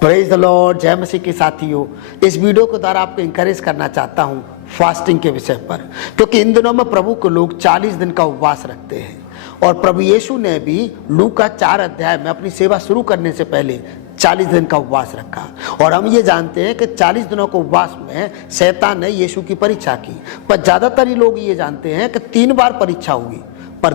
Praise the Lord. जय मसीह के साथियों, इस वीडियो के द्वारा आपको इंकरेज करना चाहता हूं फास्टिंग के विषय पर, क्योंकि इन दिनों में प्रभु के लोग 40 दिन का उपवास रखते हैं। और प्रभु यीशु ने भी लूका 4 अध्याय में अपनी सेवा शुरू करने से पहले 40 दिन का उपवास रखा। और हम ये जानते हैं कि 40 दिनों के उपवास में शैतान ने यीशु की परीक्षा की, पर ज़्यादातर लोग ये जानते हैं कि 3 बार परीक्षा हुई। पर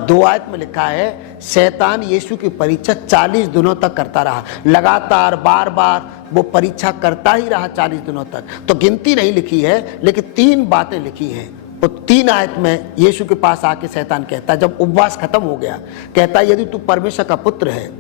2 आयत में लिखा है शैतान यीशु की परीक्षा 40 दिनों तक करता रहा, लगातार बार बार वो परीक्षा करता ही रहा 40 दिनों तक। तो गिनती नहीं लिखी है, लेकिन 3 बातें लिखी हैं। तो 3 आयत में यीशु के पास आके शैतान कहता है, जब उपवास खत्म हो गया, कहता है यदि तू परमेश्वर का पुत्र है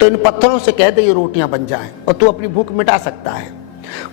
तो इन पत्थरों से कह दे ये रोटियां बन जाएं, और तू अपनी भूख मिटा सकता है।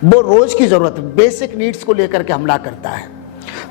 वो रोज की जरूरत, बेसिक नीड्स को लेकर के हमला करता है।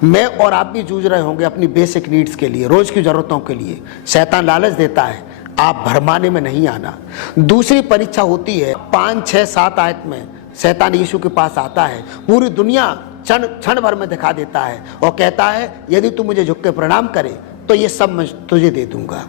मैं और आप भी जूझ रहे होंगे अपनी बेसिक नीड्स के लिए, रोज की जरूरतों के लिए। शैतान लालच देता है, आप भरमाने में नहीं आना। दूसरी परीक्षा होती है 5, 6, 7 आयत में शैतान यीशु के पास आता है, पूरी दुनिया क्षण भर में दिखा देता है और कहता है यदि तू मुझे झुक के प्रणाम करे तो ये सब मैं तुझे दे दूंगा।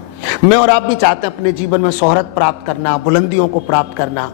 मैं और आप भी चाहते हैं अपने जीवन में शोहरत प्राप्त करना, बुलंदियों को प्राप्त करना,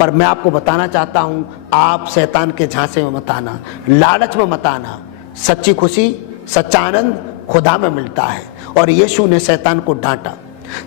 पर मैं आपको बताना चाहता हूं आप शैतान के झांसे में मत आना, लालच में मत आना। सच्ची खुशी, सच्चा आनंद खुदा में मिलता है। और यीशु ने शैतान को डांटा।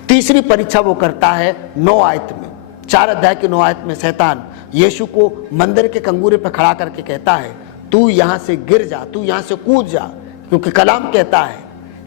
तीसरी परीक्षा वो करता है 9 आयत में, 4 अध्याय की 9 आयत में शैतान यीशु को मंदिर के कंगूरे पर खड़ा करके कहता है तू यहां से गिर जा, तू यहां से कूद जा, क्योंकि कलाम कहता है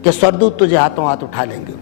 कि स्वर्गदूत तुझे हाथों हाथ उठा लेंगे।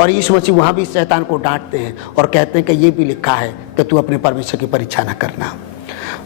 और यीशु मसीह वहां भी शैतान को डांटते हैं और कहते हैं कि ये भी लिखा है कि तू अपने परमेश्वर की परीक्षा न करना।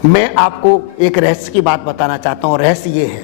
मैं आपको एक रहस्य की बात बताना चाहता हूं, और रहस्य ये है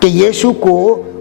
कि यीशु को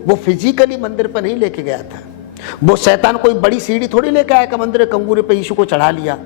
वो फिजिकली मंदिर पर नहीं लेके गया था। वो शैतान कोई बड़ी सीढ़ी थोड़ी लेके आया कि मंदिर के कंगूरे पे यीशु को चढ़ा लिया।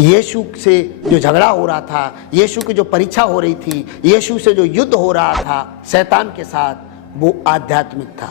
यीशु से जो झगड़ा हो रहा था, यीशु की जो परीक्षा हो रही थी, यीशु से जो युद्ध हो रहा था शैतान के साथ, वो आध्यात्मिक था,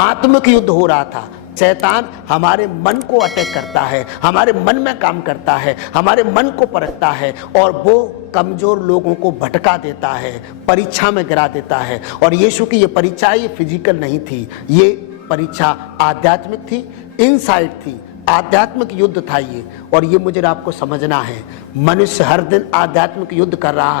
आत्मिक युद्ध हो रहा था। शैतान हमारे मन को अटैक करता है, हमारे मन में काम करता है, हमारे मन को परखता है और वो कमजोर लोगों को भटका देता है, परीक्षा में गिरा देता है। और यीशु की ये परीक्षा ये फिजिकल नहीं थी, ये परीक्षा आध्यात्मिक थी, इनसाइड थी, आध्यात्मिक युद्ध था ये। और ये मुझे आपको समझना है, मनुष्य हर दिन आध्यात्मिक युद्ध कर रहा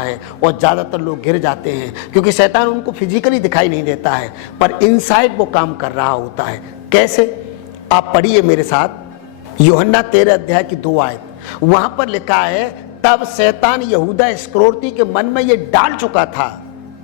है और ज़्यादातर लोग गिर जाते हैं क्योंकि शैतान उनको फिजिकली दिखाई नहीं देता है, पर इनसाइड वो काम कर रहा होता है। कैसे? आप पढ़िए मेरे साथ यूहन्ना 13 अध्याय की 2 आयत, वहां पर लिखा है तब शैतान यहूदा इस्करियोती के मन में ये डाल चुका था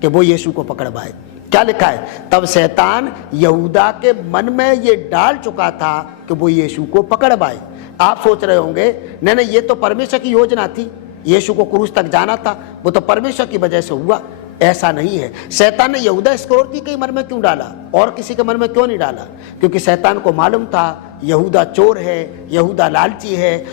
कि वो यीशु को पकड़वाए। क्या लिखा है? तब शैतान यहूदा के मन में ये डाल चुका था कि वो यीशु को पकड़वाए। आप सोच रहे होंगे नहीं ये तो परमेश्वर की योजना थी, यीशु को क्रूस तक जाना था, वो तो परमेश्वर की वजह से हुआ। ऐसा नहीं है। शैतान ने यहूदा इस्करियोती के मन में क्यों डाला और किसी के मन में क्यों नहीं डाला? क्योंकि शैतान को मालूम था यहूदा चोर है, यहूदा लालची है,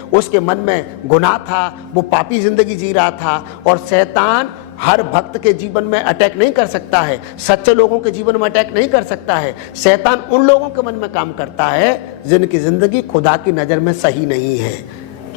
उसके मन में गुनाह था, वो पापी जिंदगी जी रहा था। और शैतान हर भक्त के जीवन में अटैक नहीं कर सकता है, सच्चे लोगों के जीवन में अटैक नहीं कर सकता है। शैतान उन लोगों के मन में काम करता है जिनकी जिंदगी खुदा की नज़र में सही नहीं है।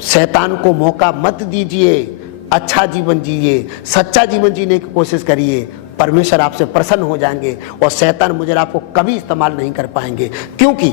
शैतान को मौका मत दीजिए, अच्छा जीवन जिए, सच्चा जीवन जीने की कोशिश करिए, परमेश्वर आपसे प्रसन्न हो जाएंगे और शैतान मुझे आपको कभी इस्तेमाल नहीं कर पाएंगे। क्योंकि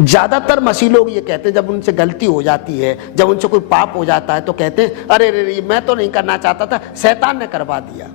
ज्यादातर मसीह लोग ये कहते हैं जब उनसे गलती हो जाती है, जब उनसे कोई पाप हो जाता है तो कहते हैं अरे रे मैं तो नहीं करना चाहता था, शैतान ने करवा दिया।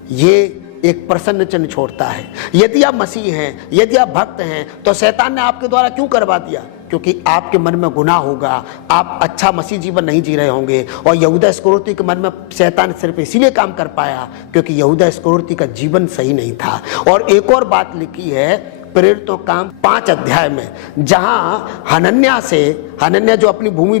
ये एक प्रश्न चिन्ह छोड़ता है। यदि आप मसीह हैं, यदि आप भक्त हैं, तो शैतान ने आपके द्वारा क्यों करवा दिया? क्योंकि आपके मन में गुनाह होगा, आप अच्छा मसीह जीवन नहीं जी रहे होंगे। और यहूदा इस्करियोती के मन में शैतान सिर्फ इसीलिए काम कर पाया क्योंकि यहूदा इस्करियोती का जीवन सही नहीं था। और एक और बात लिखी है प्रेरितों काम 5 अध्याय में, जहां हनन्या जो अपनी भूमि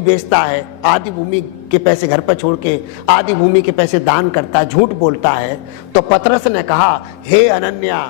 बेचता है, आधी भूमि के पैसे घर पर छोड़ के आधी भूमि के पैसे दान करता है, झूठ बोलता है, तो पतरस ने कहा हे हनन्या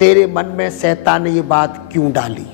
तेरे मन में शैतान ने ये बात क्यों डाली?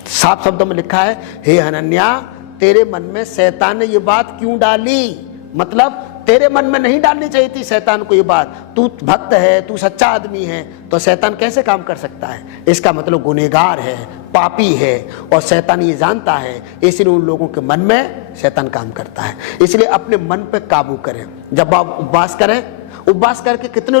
साफ शब्दों में लिखा है हे हनन्या तेरे मन में शैतान ने ये बात क्यों डाली। मतलब तेरे मन में नहीं डालनी चाहिए थी शैतान को ये बात। तू भक्त है, तू सच्चा आदमी है, तो शैतान कैसे काम कर सकता है? इसका मतलब गुनहगार है, पापी है, और शैतान ये जानता है, इसलिए उन लोगों के मन में शैतान काम करता है। इसलिए अपने मन पे काबू करें। जब आप उपवास करें, उपवास करके कितने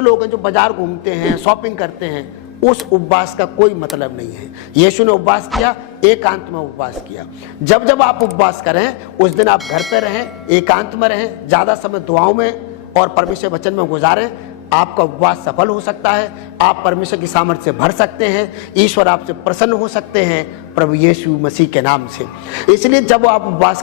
लोग हैं जो बाजार घूमते हैं, शॉपिंग करते हैं, उस उपवास का कोई मतलब नहीं है। यीशु ने उपवास किया, एकांत में उपवास किया। जब जब आप उपवास करें उस दिन आप घर पे रहें, एकांत में रहें, ज़्यादा समय दुआओं में और परमेश्वर वचन में गुजारें, आपका उपवास सफल हो सकता है। आप परमेश्वर की सामर्थ्य से भर सकते हैं, ईश्वर आपसे प्रसन्न हो सकते हैं प्रभु यीशु मसीह के नाम से। इसलिए जब आप उपवास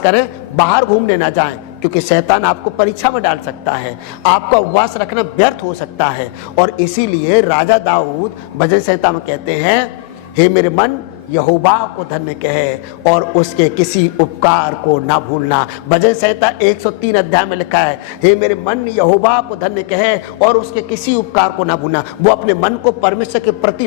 करें बाहर घूमने ना जाएं, क्योंकि शैतान आपको परीक्षा में डाल सकता है, आपका उपवास रखना व्यर्थ हो सकता है। और इसीलिए राजा दाऊद भजन संहिता में कहते हैं, हे मेरे मन यहोवा को धन्य कहे और उसके किसी उपकार को ना भूलना। भजन संहिता 103 अध्याय में लिखा है, हे मेरे मन यहोवा को धन्य कहे और उसके किसी उपकार को ना भूलना। वो अपने मन को परमेश्वर के प्रति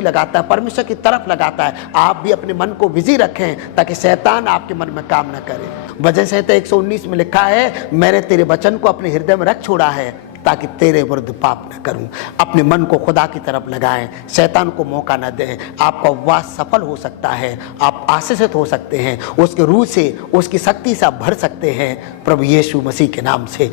लगाता है, परमेश्वर की तरफ लगाता है। आप भी अपने मन को बिजी रखें ताकि शैतान आपके मन में काम ना करे। भजन संहिता 119 में लिखा है, मैंने तेरे वचन को अपने हृदय में रख छोड़ा है ताकि तेरे विरुद्ध पाप न करूं। अपने मन को खुदा की तरफ लगाएं, शैतान को मौका न दें। आपका उपवास सफल हो सकता है, आप आशीषित हो सकते हैं, उसके रूह से, उसकी शक्ति से आप भर सकते हैं प्रभु यीशु मसीह के नाम से।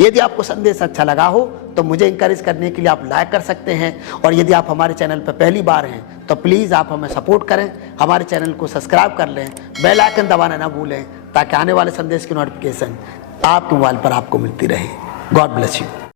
यदि आपको संदेश अच्छा लगा हो तो मुझे इंकरेज करने के लिए आप लाइक कर सकते हैं। और यदि आप हमारे चैनल पर पहली बार हैं तो प्लीज़ आप हमें सपोर्ट करें, हमारे चैनल को सब्सक्राइब कर लें, बेल आइकन दबाना ना भूलें ताकि आने वाले संदेश की नोटिफिकेशन आपके मोबाइल पर आपको मिलती रहे। God bless you.